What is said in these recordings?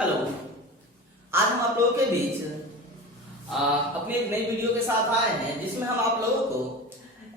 Hello. आज हम आप लोगों के बीच अपनी एक नई वीडियो के साथ आए हैं जिसमें हम आप लोगों को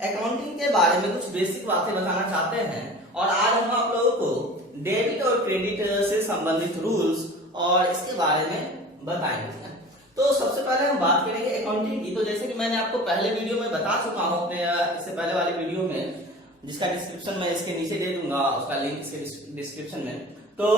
अकाउंटिंग के बारे में कुछ बेसिक बातें बताना चाहते हैं। और आज हम आप लोगों को डेबिट और क्रेडिट से संबंधित रूल्स और इसके बारे में बताएंगे। तो सबसे पहले हम बात करेंगे अकाउंटिंग की। तो जैसे कि मैंने आपको पहले वीडियो में बता चुका हूं, अपने इससे पहले वाली वीडियो में, जिसका डिस्क्रिप्शन मैं इसके नीचे दे दूंगा, उसका लिंक इसके डिस्क्रिप्शन में। तो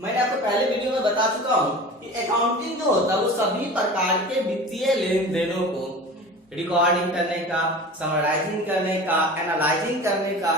मैंने आपको पहले वीडियो में बता चुका हूं कि अकाउंटिंग जो होता है वो सभी प्रकार के वित्तीय लेन देनों को रिकॉर्डिंग करने का, समराइजिंग करने का, एनालाइजिंग करने का,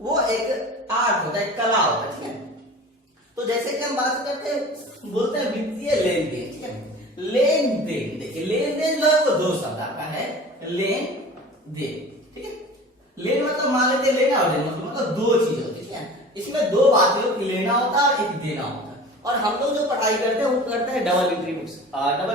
वो एक आर्ट होता है, एक कला होता है। ठीक है। तो जैसे कि हम बात करते हैं, बोलते हैं वित्तीय लेन देन। ठीक है। लेन देन, देखिए लेन देन जो है वो दो शब्द आता है, लेन देन। ठीक है। लेन मतलब मान लेते हैं लेना, और देन मतलब दो चीज होती है। इसमें दो बातें, एक लेना होता है और एक देना होता है। और हम लोग जो पढ़ाई करते हैं वो करते हैं डबल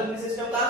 एंट्री सिस्टम का,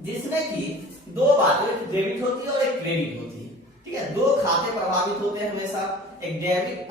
जिसमें कि दो बातें, एक डेबिट होती है और एक क्रेडिट होती है। ठीक है। दो खाते प्रभावित होते हैं हमेशा, एक डेबिट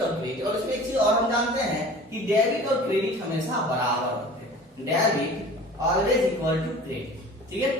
और क्रेडिट। और इसमें एक चीज और हम जानते हैं कि डेबिट और क्रेडिट हमेशा बराबर होते हैं, debit always equal to credit. ठीक है।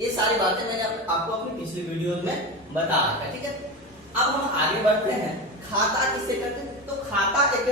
ये सारी बातें मैंने आपको अपनी पिछली वीडियो में बता रखा है। ठीक है। अब हम आगे बढ़ते हैं। खाता किससे करते हैं? तो खाता एक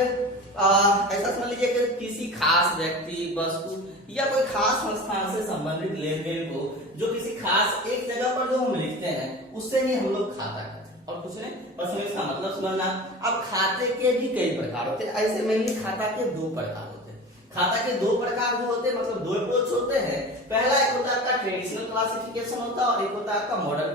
ऐसा समझ लीजिए कि किसी खास व्यक्ति, वस्तु या कोई खास संस्थान से संबंधित लेन देन को, जो किसी खास एक जगह पर जो हम लिखते हैं, उससे ही हम लोग खाता करते हैं और कुछ नहीं। बस हमें इसका मतलब समझना। अब खाते के भी कई प्रकार होते हैं। ऐसे मेनली खाता के दो प्रकार होते हैं। खाता के दो प्रकार जो होते हैं, मतलब दो अप्रोच होते हैं। पहला एक होता है आपका ट्रेडिशनल क्लासिफिकेशन होता है, और एक होता है आपका मॉडर्न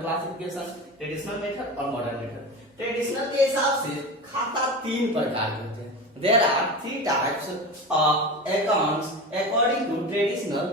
क्लासिफिकेशन, ट्रेडिशनल मेथड और मॉडर्न मेथड। ट्रेडिशनल के हिसाब से खाता तीन प्रकार के होते हैं। There are three types of accounts according to traditional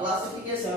classification.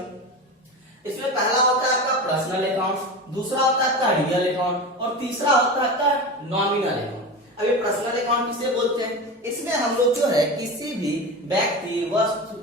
इसमें पहला होता है आपका पर्सनल अकाउंट, दूसरा होता है आपका रियल अकाउंट, और तीसरा होता है आपका नॉमिनल अकाउंट। अब ये पर्सनल अकाउंट किसे बोलते हैं? इसमें हम लोग जो है किसी भी व्यक्ति, वस्तु,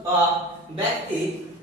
व्यक्ति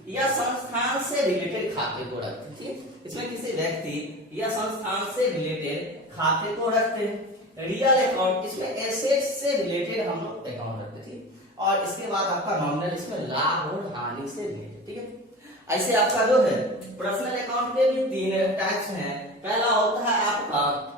या संस्थान से रिलेटेड खाते को रखते हैं। ठीक। इसमें किसी व्यक्ति या संस्थान से रिलेटेड खाते को रखते हैं। रियल अकाउंट, इसमें एसेट से रिलेटेड हम लोग अकाउंट रखते हैं। ठीक। और इसके बाद आपका नॉमिनल, इसमें लाभ और हानि से रिलेटेड। ठीक है। ऐसे आपका जो है पर्सनल अकाउंट के भी तीन टाइप्स हैं। पहला होता है आपका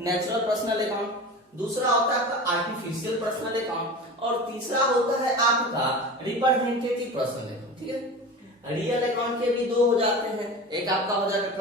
नेचुरल पर्सनल अकाउंट, दूसरा होता है आपका आर्टिफिशियल पर्सनल अकाउंट, और तीसरा होता है आपका रिप्रेजेंटेटिव पर्सनल अकाउंट। ठीक है। रियल अकाउंट के भी दो हो जाते हैं, एक आपका हो जाता है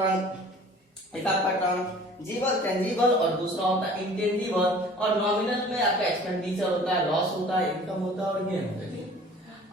ट्रांजिबल, टेंजिबल, और दूसरा होता है इंटेंजिबल। और नॉमिनल में आपका एक्सपेंडिचर होता है, लॉस होता है, इनकम होता है, और ये होता है।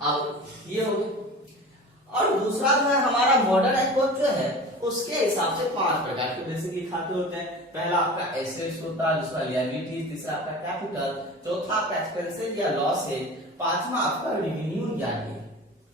अब ये हो गया। और दूसरा जो है हमारा मॉडर्न अकाउंट जो है, उसके हिसाब से पांच प्रकार के बेसिकली खाते होते हैं। पहला आपका एसेट्स होता है, दूसरा लिएबिलिटीज, तीसरा आपका कैपिटल, चौथा आपका एक्सपेंसेस या लॉस है, पांचवा आपका रेवेन्यू या गेन।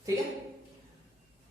ठीक है।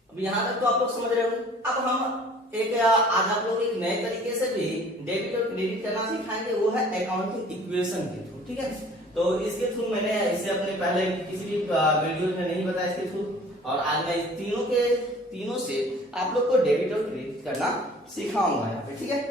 अब यहां तक तो आप लोग समझ रहे होंगे। अब हम आज आप लोग एक नए तरीके से भी डेबिट और क्रेडिट करना सिखाएंगे, वो है अकाउंटिंग इक्वेशन के थ्रू। ठीक है। तो इसके थ्रू मैंने इसे अपने पहले किसी भी वीडियो में नहीं बताया इसके थ्रू, और आज मैं तीनों से आप लोग को डेबिट और क्रेडिट करना सिखाऊंगा यहाँ पे। ठीक है।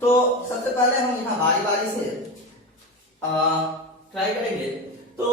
तो सबसे पहले हम यहाँ बारी बारी से ट्राई करेंगे। तो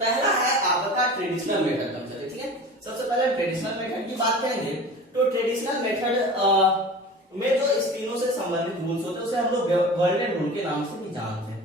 पहला है आपका ट्रेडिशनल मेथड। ठीक है। सबसे पहले ट्रेडिशनल मेथड की बात करेंगे। तो ट्रेडिशनल मेथड में जो इस तीनों से संबंधित रूल्स होते हैं, उसे हम लोग गोल्डन रूल के नाम से भी जानते हैं।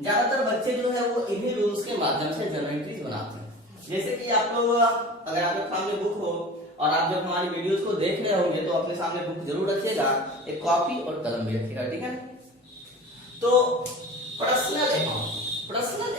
ज्यादातर बच्चे जो है वो इन्हीं रूल्स के माध्यम से जर्नल एंट्रीज बनाते हैं। जैसे कि आप लोग, अगर आपके सामने बुक हो और आप जब हमारी वीडियोस को देख रहे होंगे, तो अपने सामने बुक जरूर रखिएगा, एक कॉपी और कलम भी रखिएगा। ठीक है। तो पर्सनल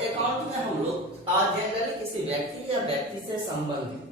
अकाउंट में हम लोग जनरली किसी व्यक्ति या व्यक्ति से संबंधित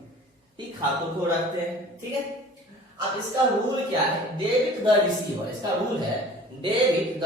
ही खातों को रखते हैं। ठीक है। अब इसका रूल क्या है? Debit the receiver. इसका रूल है debit the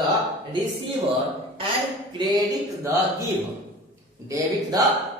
receiver and credit the giver. Debit the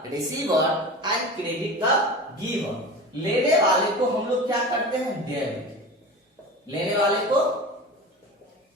receiver and credit the giver. लेने वाले को हम लोग क्या करते हैं? डेबिट। लेने वाले को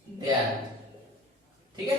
डेबिट। ठीक है।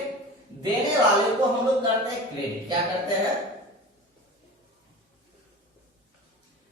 देने वाले को हम लोग करते हैं क्रेडिट। क्या करते हैं?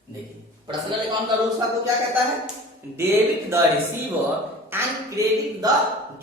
देखिए पर्सनल अकाउंट का रूल्स आपको क्या कहता है? Debit the receiver and credit the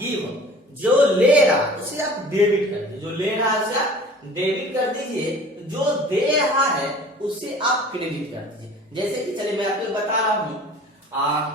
giver. जो ले रहा उसे आप डेबिट कर दीजिए, जो ले रहा है उसे आप डेबिट कर दीजिए, जो दे रहा है उसे आप क्रेडिट कर दीजिए। जैसे कि चलिए मैं आपको बता रहा हूं,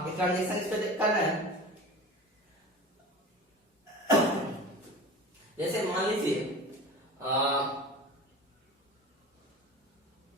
एक ट्रांजेक्शन इस पे करना है। जैसे मान लीजिए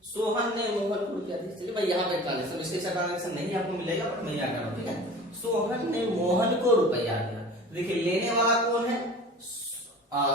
सोहन ने मोहन को क्या दिया, चलिए भाई यहाँ पे ट्रांजेक्शन, विशेष ट्रांजेक्शन नहीं आपको मिलेगा, बट मैं यहाँ कर रहा हूँ, ठीक है। सोहन ने मोहन को रुपया दिया। देखिए लेने वाला कौन है,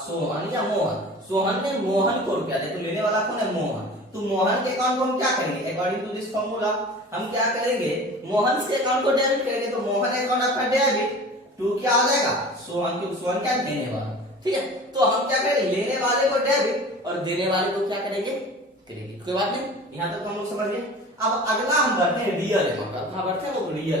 सोहन या मोहन। सोहन ने मोहन को रुपया दिया, तो लेने वाला कौन है, मोहन। तो मोहन के अकाउंट को हम क्या करेंगे, अकॉर्डिंग टू दिस फॉर्मूला हम क्या करेंगे, मोहन के अकाउंट को डेबिट करेंगे। तो मोहन अकाउंट आपका डेबिट, टू क्या आ जाएगा, सोहन, की सोहन क्या देने वाला, ठीक है। तो हम क्या करेंगे, लेने वाले को डेबिट और देने वाले को क्या करेंगे, क्रेडिट। कोई बात नहीं, यहाँ तक तो हम लोग समझ गए। अब अगला हम बढ़ते हैं रियल अकाउंट। अब कहां बढ़ते हैं, वो रियल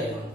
अकाउंट।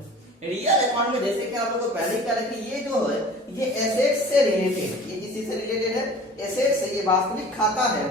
रियल अकाउंट में जैसे कि आप लोगों को पहले क्या रखिए, ये जो है ये एसेट्स से रिलेटेड, ये किसी से रिलेटेड है, एसेट्स से, ये वास्तविक खाता है।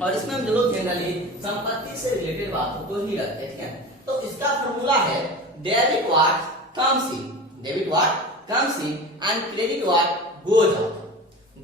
और इसमें हम लोग जनरली संपत्ति से रिलेटेड बातों को ही रखते हैं, ठीक है। तो इसका फॉर्मूला है debit what comes in, debit what comes in and credit what goes out.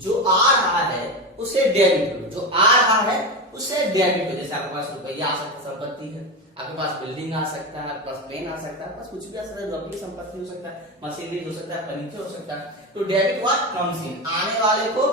जो आ रहा है उसे डेबिट करो, जो आ रहा है उसे डेबिट करो। जैसे आपके पास रुपया आ सकता है, संपत्ति है, आपके पास बिल्डिंग आ सकता है, आपके पास पेन आ सकता है, आपके पास कुछ भी आ सकता है, जो आपकी संपत्ति हो सकता है, मशीनरी हो सकता है, फर्नीचर हो सकता है। तो डेबिट व्हाट कम्स इन, आने वाले को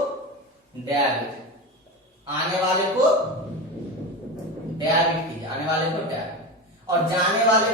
डेबिट, आने वाले को डेबिट कीजिए, आने वाले को डेबिट, और जाने वाले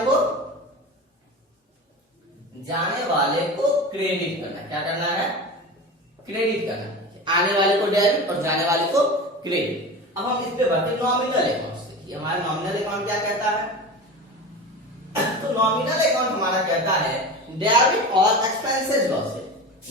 को क्रेडिट करना है। क्या करना है, क्रेडिट करना है। आने वाले को डेबिट और जाने वाले को क्रेडिट। अब हम इस पे बढ़ते हैं नॉमिनल अकाउंट से। ये हमारा नॉमिनल अकाउंट क्या कहता है, तो नॉमिनल अकाउंट हमारा कहता है debit all expenses losses,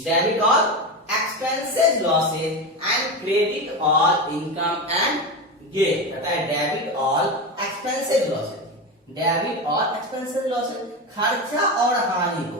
debit all expenses losses and credit all income and gain. कहता है debit all expenses losses, debit all expenses losses, खर्चा और हानि को,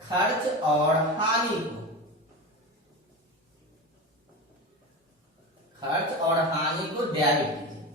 खर्च और हानि को, खर्च और हानि को डेबिट कीजिए।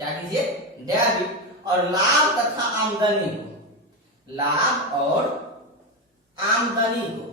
क्या कीजिए, डेबिट। और लाभ तथा आमदनी को, लाभ और आमदनी को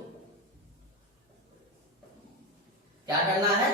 क्या करना है,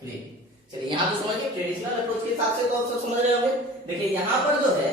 क्रेडिट। चलिए यहां तो समझिए, ट्रेडिशनल अप्रोच के हिसाब से तो आप सब समझ रहे होंगे। देखिए यहां पर जो है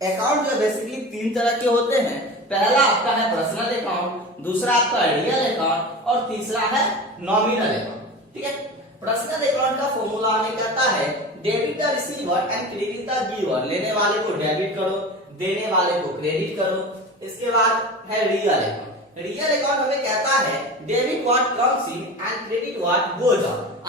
अकाउंट जो बेसिकली तीन तरह के होते हैं। पहला आपका है पर्सनल अकाउंट, दूसरा आपका रियल अकाउंट और तीसरा है नॉमिनल अकाउंट, ठीक है। पर्सनल अकाउंट का फॉर्मूला हमें कहता है debit the receiver and credit the giver. लेने वाले को डेबिट करो, देने वाले को क्रेडिट करो। इसके बाद है रियल अकाउंट। रियल अकाउंट हमें कहता है debit what comes in and credit what goes out.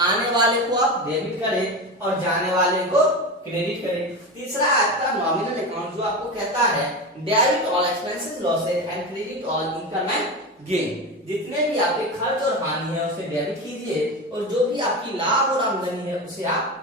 आने वाले को आप डेबिट करें और जाने वाले को क्रेडिट करें। तीसरा आपका नॉमिनल अकाउंट, जो आपको कहता है debit all expenses losses and credit all income and gain. जितने भी आपके खर्च और हानि है उसे डेबिट कीजिए और जो भी आपकी लाभ और आमदनी है उसे आप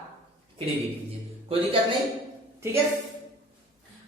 क्रेडिट कीजिए। कोई दिक्कत नहीं, ठीक है।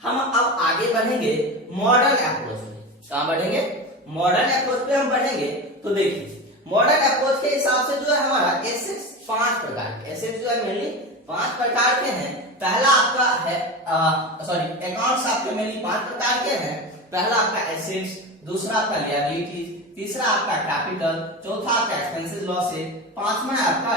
हम अब आगे बढ़ेंगे मॉडर्न अप्रोच में। कहां बढ़ेंगे, मॉडर्न अप्रोच पे हम बढ़ेंगे। तो देखिए मॉडर्न अप्रोच के हिसाब से जो है हमारा एसेट्स 5 प्रकार के, एसेट्स जो है मेनली 5 प्रकार के हैं। पहला आपका है अकाउंट्स आपके मेनली 5 प्रकार के हैं। पहला आपका एसेट्स, दूसरा आपका लिएबिलिटीज, तीसरा आपका कैपिटल, चौथा आपका एक्सपेंसेस लॉसेस, पांचवा है आपका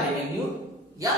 रेवेन्यू या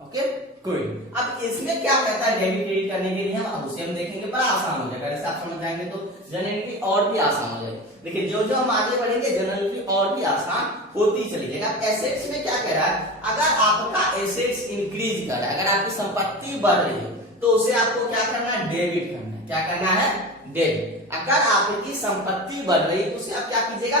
ओके कोई। अब इसमें क्या कहता है डेबिट क्रेडिट करने के लिए, हम उसे हम देखेंगे, बड़ा आसान हो जाएगा। जैसे आप समझ जाएंगे तो जनरली और भी आसान हो जाएगा। देखिए जो जो हम आगे बढ़ेंगे जनरली और भी आसान होती चली जाएगा। एसेट्स में क्या कह रहा है, अगर आपका एसेट्स इंक्रीज कर रहा है, अगर आपकी संपत्ति बढ़ रही है तो उसे आपको क्या करना है, डेबिट करना है। क्या करना है, डेबिट। अगर आपकी संपत्ति बढ़ रही है तो उसे आप क्या कीजिएगा,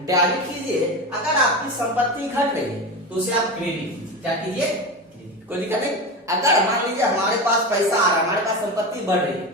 डेबिट कीजिए। अगर आपकी संपत्ति घट रही है तो उसे आप क्रेडिट कीजिए। क्या कीजिए, क्रेडिट। कोई दिक्कत नहीं। अगर मान लीजिए हमारे पास पैसा आ रहा है, हमारे पास संपत्ति बढ़ रही है,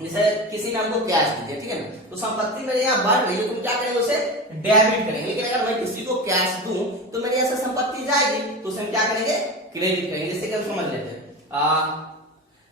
जैसे किसी ने हमको कैश दिया, ठीक है ना, तो संपत्ति मेरे यहाँ बढ़ रही है, तो क्या करेंगे, उसे डेबिट करेंगे। लेकिन अगर मैं किसी को कैश दूं तो मेरी ऐसे संपत्ति जाएगी, तो उसे हम क्या करेंगे, क्रेडिट करेंगे। जैसे कि हम समझ लेते हैं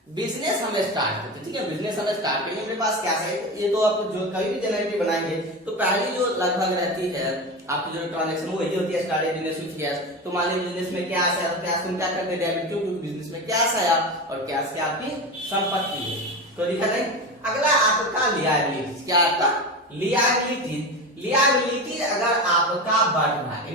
बिजनेस हमें स्टार्ट करते हैं, ठीक है। बिजनेस हमें स्टार्ट करेंगे, मेरे पास कैश है, ये तो आप जो कभी भी जनरेटिव बनाएंगे तो पहली जो लगभग रहती है आपकी जो ट्रांजेक्शन वो यही होती है, स्टार्टेड बिजनेस विद कैश। तो मान लीजिए बिजनेस में कैश है, तो कैश में क्या करते हैं, डेबिट, क्यों, क्योंकि बिजनेस में कैश आया और कैश की आपकी संपत्ति है। तो दिखा नहीं। अगला आपका लिएबिलिटीज, क्या आपका लिएबिलिटीज। लियाबिलिटी अगर आपका बढ़ रहा है,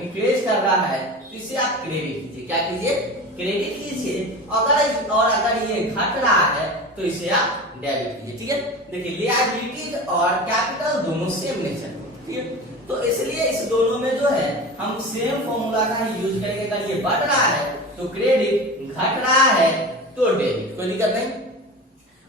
इंक्रीज कर रहा है, तो इसे आप क्रेडिट कीजिए। क्या कीजिए? क्रेडिट कीजिए। अगर ये घट रहा है तो इसे आप डेबिट कीजिए। ठीक है, देखिए लियाबिलिटी और कैपिटल दोनों सेम नेचर, ठीक है, तो इसलिए इस दोनों में जो है हम सेम फॉर्मूला का यूज करेंगे। अगर ये बढ़ रहा है तो क्रेडिट, घट रहा है तो डेबिट, कोई दिक्कत नहीं।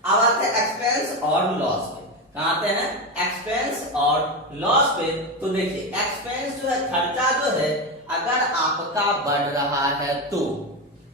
अब आते हैं एक्सपेंस और लॉस पे। कहां आते हैं? एक्सपेंस और लॉस पे। तो देखिए एक्सपेंस जो है, खर्चा जो है, अगर आपका बढ़ रहा है तो,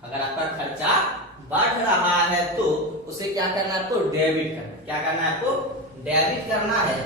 अगर आपका खर्चा बढ़ रहा है तो उसे क्या करना है? आपको डेबिट करना है। क्या करना है? आपको डेबिट करना है।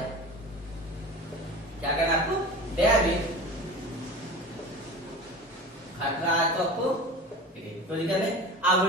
क्या करना है आपको? डेबिट। घट रहा है तो आपको क्रेडिट, तो दिक्कत नहीं। अब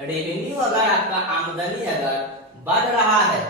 रेवेन्यू अगर आपका आमदनी अगर बढ़ रहा है,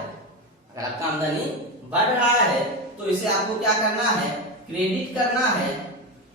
अगर आपका आमदनी बढ़ रहा है तो इसे आपको क्या करना है? क्रेडिट करना है।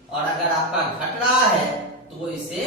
और अगर आपका घट रहा है तो इसे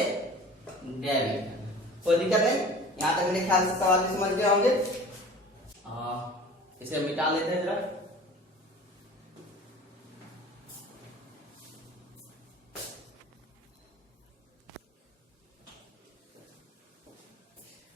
डेबिट करना, कोई दिक्कत नहीं। यहां तक मेरे ख्याल से सवाल समझ गए होंगे। इसे मिटा लेते हैं जरा।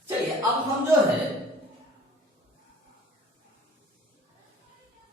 चलिए अब हम जो है,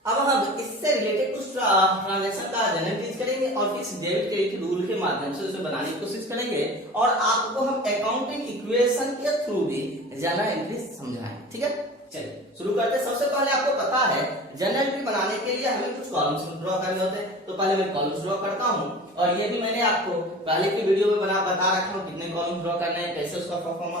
अब हम इससे रिलेटेड कुछ ट्रांजैक्शन का एनालिसिस करेंगे और फिर डेबिट क्रेडिट रूल के माध्यम से उसे बनाने की कोशिश करेंगे और आपको हम अकाउंटिंग इक्वेशन के थ्रू भी जर्नल एंट्री समझाएंगे। ठीक है, चलिए शुरू करते हैं। सबसे पहले आपको पता है जर्नल एंट्री बनाने के लिए हमें कुछ कॉलम्स ड्रॉ करने होते हैं। तो पहले मैं कॉलम्स ड्रॉ करता हूं और ये भी मैंने आपको पहले की वीडियो में बता रखा हूं कितने कॉलम ड्रॉ करने हैं, कैसे उसका परफॉर्मा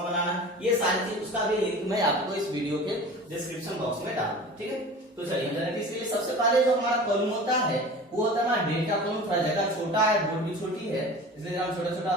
बनाना है, ये सारी चीज उसका भी लिंक मैं आपको इस वीडियो के डिस्क्रिप्शन बॉक्स में डाल दूंगा। ठीक है, तो चलिए जरा इसके लिए सबसे पहले जो हमारा कॉलम होता है वो होता है ना डेट का कॉलम। थोड़ा जगह छोटा है, बोर्ड भी छोटी है, इसलिए हम छोटा छोटा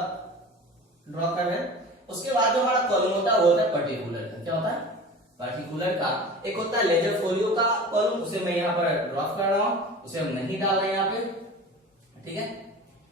ड्रॉ कर रहे हैं। उसके बाद जो हमारा कॉलम होता है वो होता है पर्टिकुलर का। क्या होता है? पर्टिकुलर का। एक होता है लेजर फोलियो का कॉलम, उसे मैं यहाँ पर ड्रॉ कर रहा हूँ, उसे हम नहीं डाल रहे हैं यहाँ पे। ठीक है,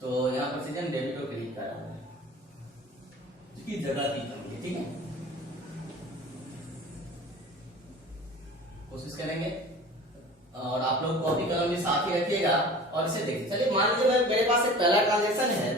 तो यहाँ पर सीधे हम डेबिट और क्रेडिट कर रहे हैं, इसकी जगह की कमी है। ठीक है, कोशिश करेंगे और आप लोग कॉपी कलम भी साथ ही रखिएगा और इसे देखिए। चलिए मान लीजिए मेरे पास एक पहला ट्रांजैक्शन है,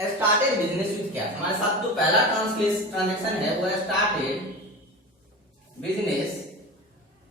स्टार्टेड बिजनेस विद कैश। हमारे साथ जो पहला ट्रांजैक्शन है वो है स्टार्टेड बिजनेस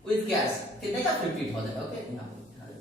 विद कैश। कितने का? 50,000। ओके, यहाँ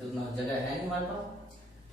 तो उतना जगह है नहीं हमारे पास,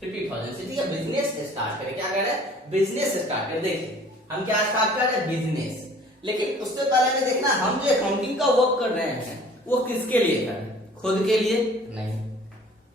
50,000 से। ठीक है, बिजनेस स्टार्ट करें। क्या कर रहे हैं? बिजनेस स्टार्ट करें। देखिए हम क्या स्टार्ट कर रहे हैं? बिजनेस। लेकिन उससे पहले में देखना हम जो अकाउंटिंग का वर्क कर रहे हैं वो किसके लिए कर रहे हैं? खुद के लिए नहीं,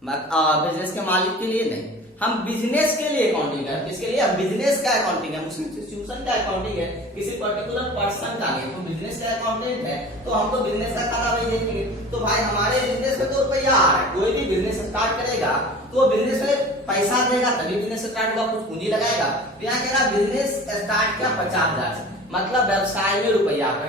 बिजनेस के मालिक के लिए नहीं, हम बिजनेस के लिए अकाउंटिंग कर रहे हैं। किसके लिए? बिजनेस का अकाउंटिंग है, उस इंस्टीट्यूशन का अकाउंटिंग है, किसी पर्टिकुलर पर्सन का नहीं। तो बिजनेस का अकाउंटेंट है तो हम तो बिजनेस का खाना भाई देखेंगे। तो भाई हमारे बिजनेस में तो रुपया आ रहा है, कोई भी बिजनेस स्टार्ट करेगा तो वो बिजनेस में पैसा देगा तभी बिजनेस स्टार्ट होगा, कुछ पूंजी लगाएगा। तो यहाँ कह रहा बिजनेस स्टार्ट किया 50,000 से, मतलब व्यवसाय में रुपया आपका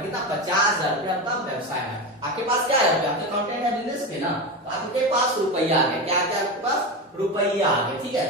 कितना? 50,000 रुपया आपका व्यवसाय है। आपके पास क्या है? आपके अकाउंटेंट है बिजनेस के ना, तो आपके पास रुपया आ गया। क्या क्या आपके पास? रुपया आ गया। ठीक है,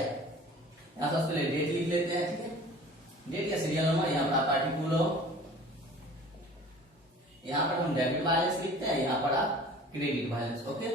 यहाँ सबसे पहले डेट लिख लेते हैं। ठीक है, डेट या सीरियल नंबर, यहाँ पर पार्टिकुलर, यहाँ पर हम डेबिट बैलेंस लिखते हैं, यहाँ पर आप क्रेडिट बैलेंस। ओके,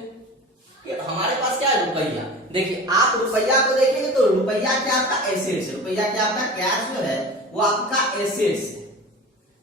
हमारे पास क्या है? रुपया। देखिए आप रुपया को देखेंगे तो रुपया क्या आपका? एसेट्स है। रुपया क्या आपका? कैश जो है वो आपका एसेट्स है।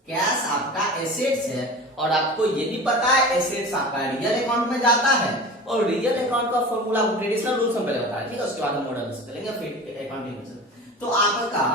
कैश आपका एसेट्स है और आपको ये भी पता है एसेट्स आपका रियल अकाउंट में जाता है और रियल अकाउंट का फॉर्मूला ट्रेडिशनल रूल्स में पहले बताया। ठीक है, उसके बाद हम मॉडल करेंगे फिर अकाउंटिंग। तो आपका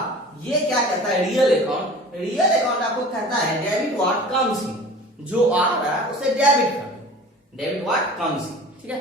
ये क्या कहता है? Real account. रियल अकाउंट आपको कहता है डेबिट व्हाट कम्स इन, जो आ रहा है उसे डेबिट कर दो। Debit what comes in. ठीक है,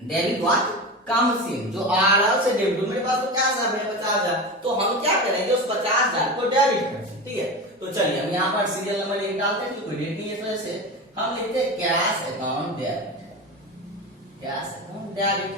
डेबिट व्हाट कम्स इन, जो आ रहा है उसे डेबिट दो। मेरे पास तो कैश है 50,000, तो हम क्या करेंगे? उस 50,000 को डेबिट करेंगे। ठीक है, तो चलिए हम यहाँ पर सीरियल नंबर लिख डालते हैं, कोई डेट नहीं है, इस वजह से हम लिखते हैं cash account debit. Cash account debit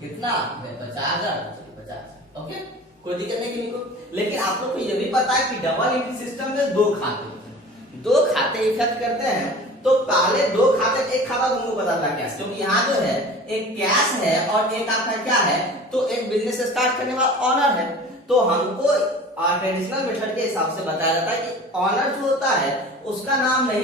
कितना? 50,000। 50,000। ओके, कोई दिक्कत नहीं किसी को। लेकिन आप लोग को ये भी पता है कि डबल एंट्री सिस्टम में दो खाते होते हैं, दो खाते इफेक्ट करते हैं। तो पहले दो खाते, एक खाता तुमको पता था कैश, क्योंकि यहाँ जो है एक कैश है और एक आपका क्या है? तो एक बिजनेस स्टार्ट करने वाला ऑनर है। तो हमको ट्रेडिशनल मेथड के हिसाब से बताया जाता है कि ऑनर जो होता है उसका नाम नहीं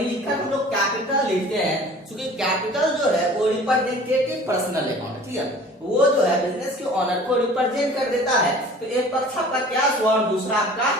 लिखकर हम लोग कैपिटल लिखते हैं, क्योंकि कैपिटल जो है वो रिप्रेजेंटेटिव पर्सनल अकाउंट है, ठीक है, वो जो है बिजनेस के ऑनर को रिप्रेजेंट कर देता है। तो एक पक्ष आपका कैश हुआ और दूसरा आपका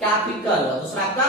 कैपिटल हुआ, दूसरा आपका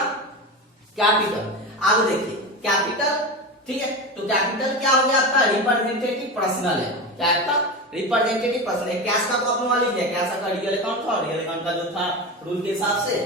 कैपिटल। आगे देखिए कैपिटल, ठीक है, तो कैपिटल क्या हो गया आपका रिप्रेजेंटेटिव पर्सनल है, क्या आपका रिप्रेजेंटेटिव पर्सन है। कैश का तो आपने मान लीजिए कैश का रियल अकाउंट था, रियल अकाउंट का जो था रूल के हिसाब से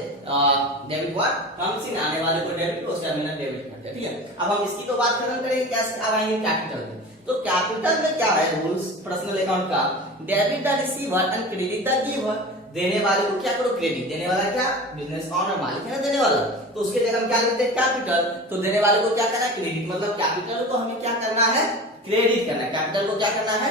डेबिट हुआ, हम सी आने वाले को डेबिट और टर्मिनल डेबिट करते हैं, ठीक है। अब हम इसकी तो बात खत्म करेंगे, कैश अब आएंगे कैपिटल में। तो कैपिटल में क्या है रूल्स पर्सनल अकाउंट का, debit the receiver and credit the giver. देने वाले को क्या करो क्रेडिट, देने वाला क्या बिजनेस ऑनर मालिक है ना देने वाला, तो उसके जगह हम क्या लिखते हैं कैपिटल। तो देने वाले को क्या करना है क्रेडिट, मतलब कैपिटल को हमें क्या करना है क्रेडिट करना है, कैपिटल को क्या करना है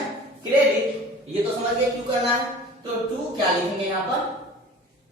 क्रेडिट। ये तो समझ गए क्यों करना है। तो टू क्या लिखेंगे यहाँ पर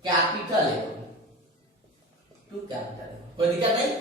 कैपिटल है, टू कैपिटल है, कोई दिक्कत नहीं।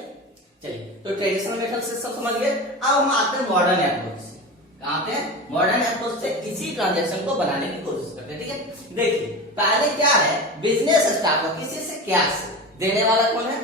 चलिए तो ट्रेडिशनल मेथड से सब समझ गए। अब हम आते हैं मॉडर्न अप्रोच से, कहां आते हैं मॉडर्न अप्रोच से इसी ट्रांजैक्शन को बनाने की कोशिश करते हैं, ठीक है। देखिए पहले क्या है बिजनेस स्टार्ट हुआ किसी से, कैश से, देने वाला कौन है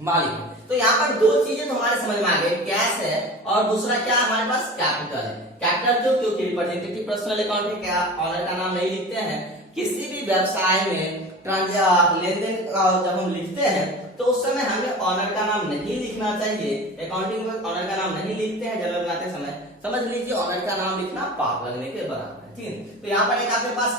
मालिक। तो यहाँ पर दो चीजें तो हमारे समझ में आ गई, कैश है और दूसरा क्या हमारे पास कैपिटल है। कैपिटल जो क्योंकि रिप्रेजेंटेटिव पर्सनल अकाउंट है, क्या ऑनर का नाम नहीं लिखते हैं। किसी भी व्यवसाय में लेन देन जब हम लिखते हैं तो उस समय हमें ऑनर का नाम नहीं लिखना चाहिए। अकाउंटिंग में ऑनर का नाम नहीं लिखते हैं जब लगाते समय, समझ लीजिए ऑनर का नाम लिखना पाप लगने के बराबर है, ठीक है। तो यहाँ पर एक आपके पास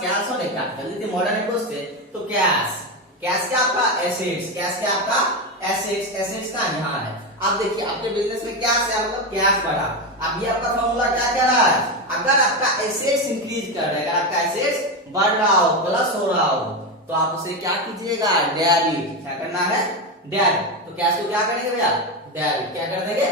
कैश और एक कैपिटल। यदि मॉडर्न अप्रोच से तो कैश, कैश क्या आपका एसेट्स, कैश क्या आपका एसेट्स, एसेट्स का यहाँ है। अब देखिए आपके बिजनेस में क्या है मतलब कैश बढ़ा। अब ये आपका फॉर्मूला क्या कह रहा है, अगर आपका एसेट्स इंक्रीज कर रहा है, अगर आपका एसेट्स बढ़ रहा हो प्लस हो रहा हो तो आप उसे क्या कीजिएगा डेबिट, क्या करना है डेबिट। तो कैश को क्या करेंगे भैया डेबिट, क्या कर देंगे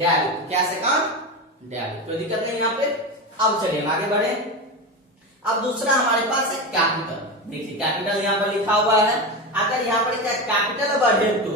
डेबिट, कैश अकाउंट डेबिट, कोई दिक्कत नहीं यहाँ पे। अब चलिए हम आगे बढ़े। अब दूसरा हमारे पास है कैपिटल। देखिए कैपिटल यहाँ पर लिखा हुआ है, अगर यहाँ पर क्या कैपिटल बढ़े तो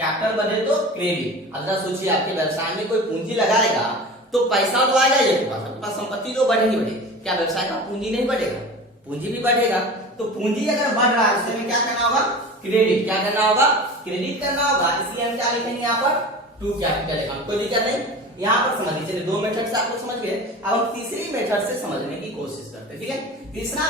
कैपिटल बढ़े तो क्रेडिट। अगर सोचिए आपके व्यवसाय में कोई पूंजी लगाएगा तो पैसा तो आएगा ये आपके पास संपत्ति तो बढ़ेगी बढ़ेगी, क्या व्यवसाय का पूंजी नहीं बढ़ेगा, पूंजी भी बढ़ेगा। तो पूंजी अगर बढ़ रहा है उससे में क्या करना होगा क्रेडिट, क्या करना होगा क्रेडिट करना होगा। इसलिए हम क्या लिखेंगे यहाँ पर टू कैपिटल अकाउंट, कोई दिक्कत नहीं। यहाँ पर समझ लीजिए दो मेथड से आपको समझ गए। अब हम तीसरी मेथड से समझने की कोशिश करते हैं, ठीक है। तीसरा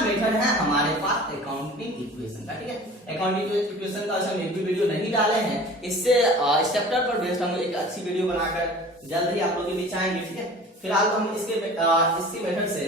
मेथड है हमारे पास अकाउंटिंग इक्वेशन का, ठीक है। अकाउंटिंग इक्वेशन का हम एक भी वीडियो नहीं डाले हैं, इससे इस चैप्टर पर बेस्ड हम एक अच्छी वीडियो बनाकर जल्द ही आप लोगों के बीच आएंगे, ठीक है। फिलहाल तो हम इसी मेथड से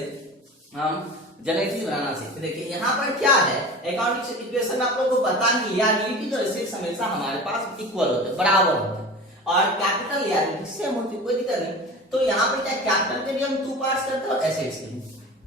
हम जनरेटिव बनाना सीखते। देखिए यहाँ पर क्या है अकाउंटिंग इक्वेशन आप लोगों को पता नहीं, लियाबिलिटी और एसेट्स हमेशा हमारे पास इक्वल होते हैं, बराबर होते हैं, और कैपिटल लियाबिलिटी सेम होती है, कोई दिक्कत नहीं। तो यहाँ पे क्या कैपिटल के भी हम टू पार्ट्स करते हैं और एसेट्स के भी।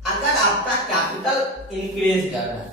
अगर आपका कैपिटल इंक्रीज कर रहा है,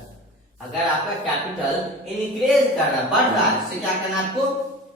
अगर आपका कैपिटल इंक्रीज कर रहा है बढ़ रहा है तो क्या करना है आपको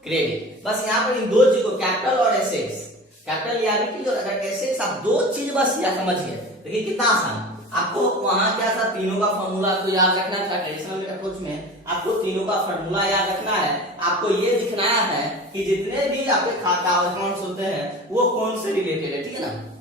क्रेडिट। बस यहाँ पर इन दो चीज को कैपिटल और एसेट्स, कैपिटल लियाबिलिटी और अगर एसेट्स, आप दो चीज बस याद समझिए। देखिए कितना आसान, आपको वहां क्या था तीनों का फॉर्मूला आपको याद रखना था। ट्रेडिशनल अप्रोच में आपको तीनों का फॉर्मूला याद रखना है। आपको ये दिखना है कि जितने भी आपके खाता अकाउंट्स होते हैं वो कौन से रिलेटेड है, ठीक है ना।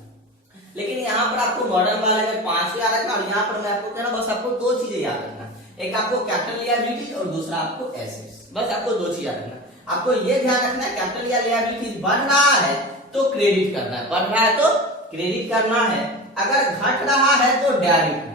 लेकिन यहाँ पर आपको मॉडर्न वाले में 5 याद रखना, और यहाँ पर मैं आपको कह रहा हूँ बस आपको दो चीजें याद रखना, एक आपको कैपिटल लियाबिलिटी और दूसरा आपको एसेट्स, बस आपको दो चीज याद रखना। आपको ये ध्यान रखना है कैपिटल या लियाबिलिटी बढ़ रहा है तो क्रेडिट करना है, बढ़ रहा है तो क्रेडिट करना है, अगर घट रहा है तो डेबिट करना है,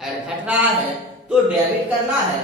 अगर घट रहा है तो डेबिट करना है,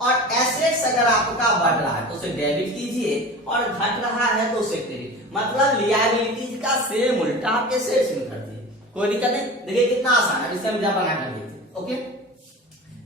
और एसेट्स अगर आपका बढ़ रहा है तो उसे डेबिट कीजिए और घट रहा है तो उसे क्रेडिट। मतलब लियाबिलिटीज का सेम उल्टा आप एसेट्स में कर दिए, कोई दिक्कत नहीं। देखिए कितना आसान है, इसे हम जब बना कर देते हैं, ओके।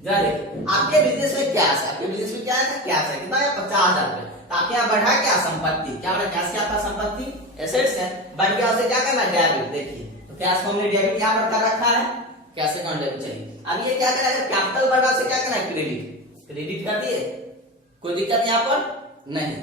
जरा देखिए आपके बिजनेस में क्या है, आपके बिजनेस में क्या है कैश है, कितना है 50,000 रुपए। तो आपके यहाँ बढ़ा क्या संपत्ति, क्या बढ़ा कैश क्या आपका संपत्ति एसेट्स है, बढ़ गया उसे क्या करना डेबिट। देखिए तो कैश को हमने डेबिट यहाँ पर कर रखा है, कैश अकाउंट डेबिट। चलिए अब ये क्या करेगा कैपिटल बढ़ा उसे क्या करना है क्रेडिट, क्रेडिट कर दिए, कोई दिक्कत यहाँ पर नहीं।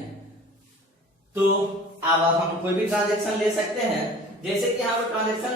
तो अब हम कोई भी ट्रांजेक्शन ले सकते हैं, जैसे कि हम ट्रांजेक्शन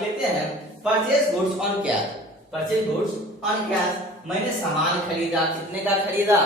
लेते हैं purchase goods on cash, purchase goods on cash. मैंने सामान खरीदा, कितने का खरीदा,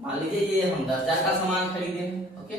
मान लीजिए ये हम 10,000 का सामान खरीदे, ओके।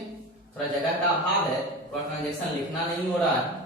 थोड़ा जगह का अभाव है, थोड़ा ट्रांजेक्शन लिखना नहीं हो रहा है।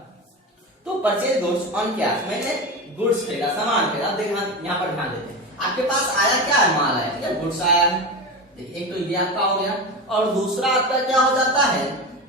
तो परचेज गुड्स ऑन कैश, मैंने गुड्स खरीदा, सामान खरीदा। देखना यहाँ पर ध्यान देते हैं, आपके पास आया क्या है, माल आया, ठीक है, गुड्स आया है। देखिए एक तो ये आपका हो गया, और दूसरा आपका क्या हो जाता है,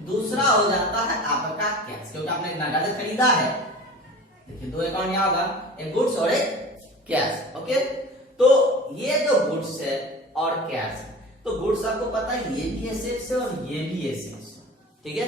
दूसरा हो जाता है आपका कैश, क्योंकि आपने नगद खरीदा है। देखिए दो अकाउंट यहाँ होगा, एक गुड्स और एक कैश। ओके, तो ये जो गुड्स है और कैश है, तो गुड्स आपको पता है ये भी एसेट्स है और ये भी एसेट्स है, ठीक है।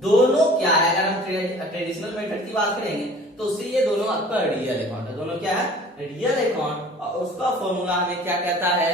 दोनों क्या है, अगर हम ट्रेडिशनल मेथड की बात करेंगे तो उससे ये दोनों आपका रियल अकाउंट है। दोनों क्या है, रियल अकाउंट, और उसका फॉर्मूला हमें क्या कहता है,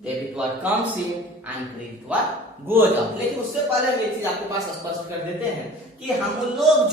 debit what comes in and credit what goes out. लेकिन उससे पहले हम एक चीज आपके पास स्पष्ट कर देते हैं कि हम लोग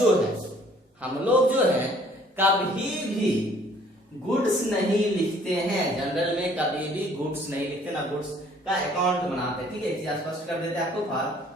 जो है कभी भी गुड्स नहीं लिखते हैं, जनरल में कभी भी गुड्स नहीं लिखते, ना गुड्स का अकाउंट बनाते, ठीक है। एक चीज स्पष्ट कर देते हैं आपको बात,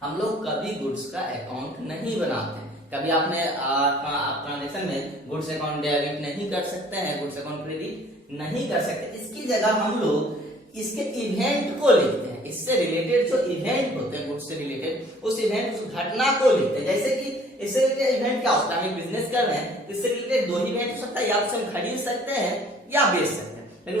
हम लोग कभी गुड्स का अकाउंट नहीं बनाते। कभी आपने ट्रांजेक्शन में गुड्स अकाउंट डेबिट नहीं कर सकते हैं, गुड्स अकाउंट क्रेडिट नहीं कर सकते। इसकी जगह हम लोग इसके इवेंट को लिखते हैं, इससे रिलेटेड जो इवेंट होते हैं गुड्स से रिलेटेड, उस इवेंट, उस घटना को लिखते हैं। जैसे कि इससे रिलेटेड इवेंट क्या होता है, हम एक बिजनेस कर रहे हैं, इससे रिलेटेड दो ही इवेंट हो सकता है, या उसे हम खरीद सकते हैं या बेच सकते हैं। लेकिन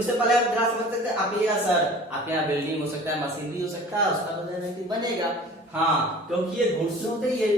उससे पहले आप जरा समझ सकते हैं, आप ये सर आपके यहाँ बिल्डिंग हो सकता है, मशीनरी हो सकता है, उसका तो बनेगा, हाँ, क्योंकि ये गुड्स होते हैं, ये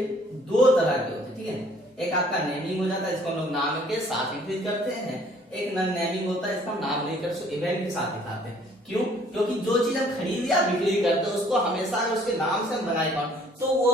दो तरह के होते हैं, ठीक है। एक आपका नेमिंग हो जाता है, इसको हम लोग नाम के साथ इंक्रीज करते हैं, एक नॉन नेमिंग होता है, इसका नाम लेकर उसको इवेंट के साथ दिखाते हैं। क्यों, क्योंकि जो चीज हम खरीद या बिक्री करते हैं उसको हमेशा उसके नाम से हम बनाए अकाउंट, तो वो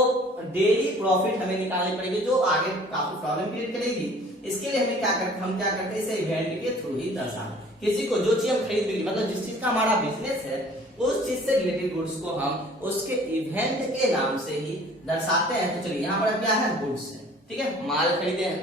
डेली प्रॉफिट हमें निकालनी पड़ेगी, जो आगे काफी प्रॉब्लम क्रिएट करेगी। इसके लिए हमें क्या करते, हम क्या करते हैं, इसे इवेंट के थ्रू ही दर्शाते। किसी को जो चीज हम खरीद बिक्री, मतलब जिस चीज का हमारा बिजनेस है, उस चीज से रिलेटेड गुड्स को हम उसके इवेंट के नाम से ही दर्शाते हैं। तो चलिए यहाँ पर क्या है, गुड्स है, ठीक है, माल खरीदे हैं,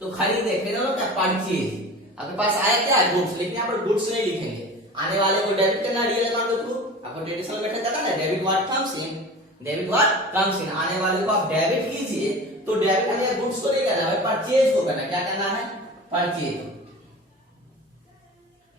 तो खरीदे क्या परचेज, आपके पास आया क्या है, गुड्स, लेकिन यहाँ पर गुड्स नहीं लिखेंगे, आने वाले को डेबिट करना रियल अकाउंट के थ्रू, आपको ट्रेडिशनल मेथड कहता है ना, debit what comes in, debit what comes in, आने वाले को आप डेबिट कीजिए, तो डेबिट करना गुड्स को नहीं करना है, परचेज को करना, क्या करना है, परचेज,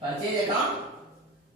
परचेज अकाउंट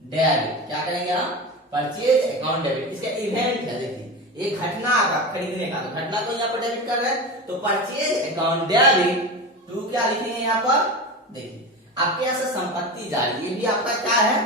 डेबिट, क्या करेंगे हम, परचेज अकाउंट डेबिट। इसका इवेंट है, देखिए एक घटना का खरीदने का, तो घटना को यहाँ पर डेबिट कर रहे हैं, तो परचेज अकाउंट डेबिट टू क्या लिखेंगे यहाँ पर, देखिए आपके यहाँ से संपत्ति जारी, ये भी आपका क्या है,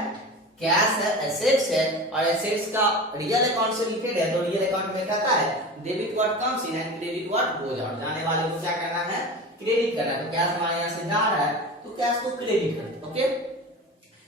कैश है, एसेट्स है, और एसेट्स का रियल अकाउंट से रिलेटेड है, तो रियल अकाउंट में कहता है debit what comes in and credit what goes out, जाने वाले को क्या करना है, क्रेडिट करना है। तो कैश हमारे यहाँ से जा रहा है, तो कैश को क्रेडिट करते, ओके।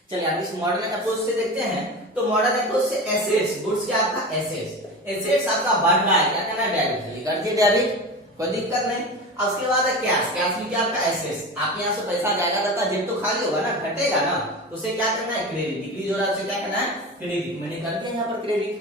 चलिए अब इस मॉडर्न अप्रोच से देखते हैं, तो मॉडर्न अप्रोच से एसेट्स, गुड्स क्या आपका एसेट्स, एसेट्स आपका बढ़ रहा है, क्या करना है, डेबिट कर दिए, डेबिट, कोई दिक्कत नहीं। अब उसके बाद है कैश, कैश भी क्या आपका एसेट्स, आपके यहाँ से पैसा जाएगा, रहता जेब तो खाली होगा ना, घटेगा ना, तो उसे क्या करना है, क्रेडिट, डिक्रीज हो रहा है, उसे क्या करना है, क्रेडिट, मैंने कर दिया यहाँ पर क्रेडिट,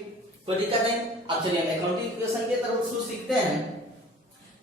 कोई दिक्कत नहीं। अब चलिए हम अकाउंटिंग इक्वेशन के तरफ शुरू सीखते हैं।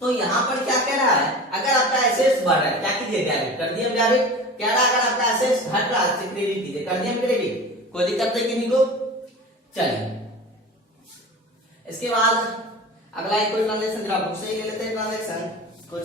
तो यहाँ पर क्या कह रहा है, अगर आपका एसेट्स बढ़ रहा है, क्या कीजिए, डेबिट कर दिए, डेबिट, कह रहा है अगर आपका एसेट्स घट रहा है, क्रेडिट कीजिए, कर दिए क्रेडिट, कोई दिक्कत नहीं किसी को। चलिए इसके बाद अगला एक कोई ट्रांजैक्शन जरा बुक से ही ले लेते हैं, ट्रांजैक्शन कुछ।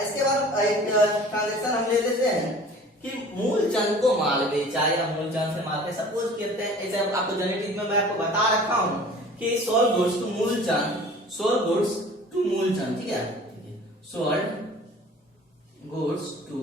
इसके बाद एक ट्रांजैक्शन हम ले लेते हैं कि मूलचंद को माल बेचा या मूलचंद से माल, सपोज कहते हैं, ऐसे आपको जेनेटिक में मैं आपको बता रखा हूं कि sold goods to Moolchand, sold goods to Moolchand, ठीक है, सोल्ड गुड्स टू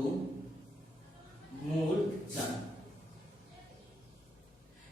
मूलचंद।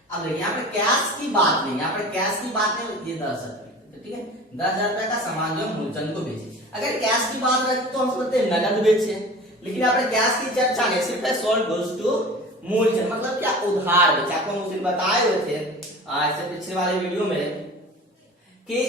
अब देखिए यहाँ पर कैश की बात नहीं, यहाँ पर कैश की बात नहीं, ये 10,000 रुपए, ठीक है, 10,000 रुपए का सामान जो मूलचंद को बेचे। अगर कैश की बात रहे तो हम सोचते हैं नगद बेचे, लेकिन यहाँ पर कैश की चर्चा नहीं, सिर्फ है सोल्ड गुड्स टू मूलचंद, मतलब क्या, उधार बेचे। आपको हम उस दिन बताए हुए थे इससे पिछले वाले वीडियो में कि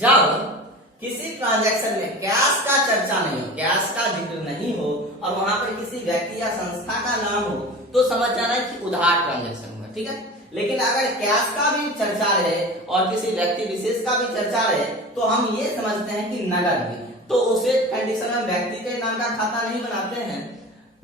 जब किसी ट्रांजैक्शन में कैश का चर्चा नहीं हो, कैश का जिक्र नहीं हो, और वहां पर किसी व्यक्ति या संस्था का नाम हो, तो समझ जाना है कि उधार ट्रांजैक्शन होगा, ठीक है। लेकिन अगर कैश का भी चर्चा रहे और किसी व्यक्ति विशेष का भी चर्चा रहे, तो हम ये समझते हैं कि नगद भी, तो उसे कंडीशन में व्यक्ति के नाम का खाता नहीं बनाते हैं,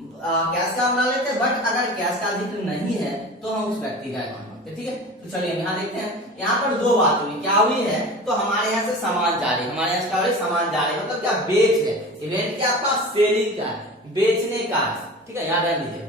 कैश का बना लेते हैं, बट अगर कैश का जिक्र नहीं है तो हम उस व्यक्ति का अकाउंट बनाते हैं, ठीक है। तो चलिए यहाँ देखते हैं, यहाँ पर दो बात हुई, क्या हुई है, तो हमारे यहाँ से सामान जारी, हमारे यहाँ से सामान जारी मतलब क्या, बेच है, इवेंट क्या आपका सेलिंग का है, बेचने का, ठीक है, याद रख लीजिए,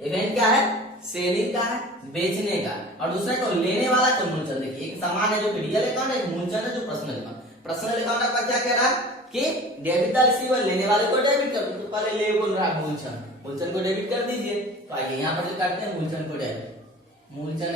इवेंट क्या है, सेलिंग का है, बेचने का, और दूसरा को लेने वाला तो मूलचंद। देखिए एक सामान है जो रियल अकाउंट है, एक मूलचंद है जो पर्सनल अकाउंट। पर्सनल अकाउंट आपका क्या कह रहा है, कि डेबिट द रिसीवर, लेने वाले को डेबिट कर दो। तो पहले ले बोल रहा है मूलचंद, मूलचंद को डेबिट कर दीजिए। तो आइए यहाँ पर करते हैं मूलचंद को डेबिट, मूलचंद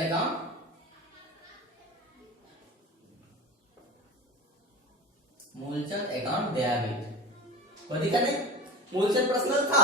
अकाउंट डेबिट। कोई दिक्कत नहीं, मूलचंद पर्सनल था,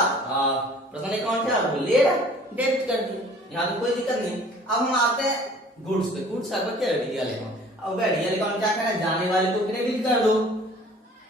पर्सनल अकाउंट था, वो ले रहा डेबिट कर दिया, यहाँ तो कोई दिक्कत नहीं। अब हम आते हैं गुड्स पे। गुड्स का क्या है? DL account. अब डीएल अकाउंट क्या करना है? जाने वाले को क्रेडिट कर दो,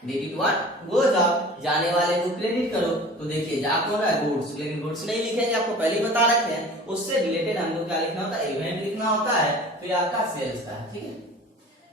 डेबिट व्हाट गोज आउट, जाने वाले को क्रेडिट करो। तो देखिए जा कौन रहा है? गुड्स, लेकिन गुड्स नहीं लिखेंगे, आपको पहले ही बता रखे हैं। उससे रिलेटेड हमको क्या लिखना होता है? इवेंट लिखना होता है। तो ये आपका सेल्स का है, ठीक है।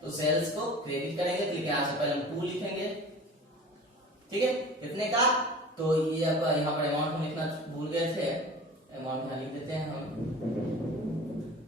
तो सेल्स को क्रेडिट करेंगे, तो यहाँ से पहले हम 2 लिखेंगे, ठीक है। कितने का? तो ये आपका यहाँ पर अमाउंट हम लिखना भूल गए थे, अमाउंट यहाँ लिख देते हैं हम।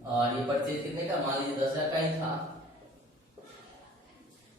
और ये परचेज कितने का? मान लीजिए 10,000 का ही था।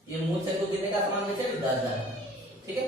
ये मूलचंद को कितने का सामान बेचे? 10,000, ठीक है।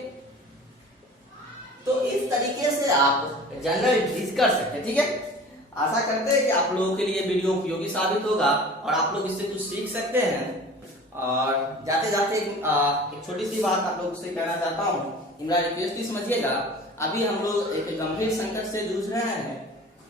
तो इस तरीके से आप जनरल एंट्रीज कर सकते हैं, ठीक है। आशा करते हैं कि आप लोगों के लिए वीडियो उपयोगी साबित होगा और आप लोग इससे कुछ सीख सकते हैं। और जाते जाते एक छोटी सी बात आप लोगों से कहना चाहता हूँ, मेरा रिक्वेस्ट ही समझिएगा। अभी हम लोग एक गंभीर संकट से जूझ रहे हैं,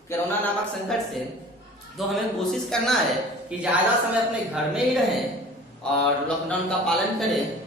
कोरोना नामक संकट से। तो हमें कोशिश करना है कि ज्यादा समय अपने घर में ही रहें और लॉकडाउन का पालन करें।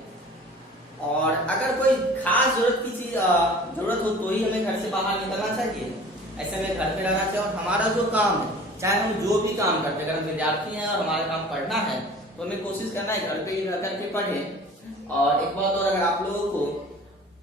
और अगर कोई खास जरूरत की चीज जरूरत हो तो ही हमें घर से बाहर निकलना चाहिए, ऐसे में घर पे रहना चाहिए। और हमारा जो काम है, चाहे हम जो भी काम करते हैं, अगर हम विद्यार्थी हैं और हमारा काम पढ़ना है तो हमें कोशिश करना है घर पे ही रह करके पढ़ें। और एक बात और, अगर आप लोगों को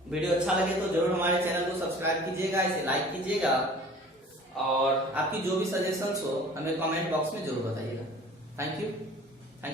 वीडियो अच्छा लगे तो जरूर हमारे चैनल को सब्सक्राइब कीजिएगा, इसे लाइक कीजिएगा और आपकी जो भी सजेशंस हो हमें कमेंट बॉक्स में जरूर बताइएगा। Thank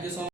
you so much.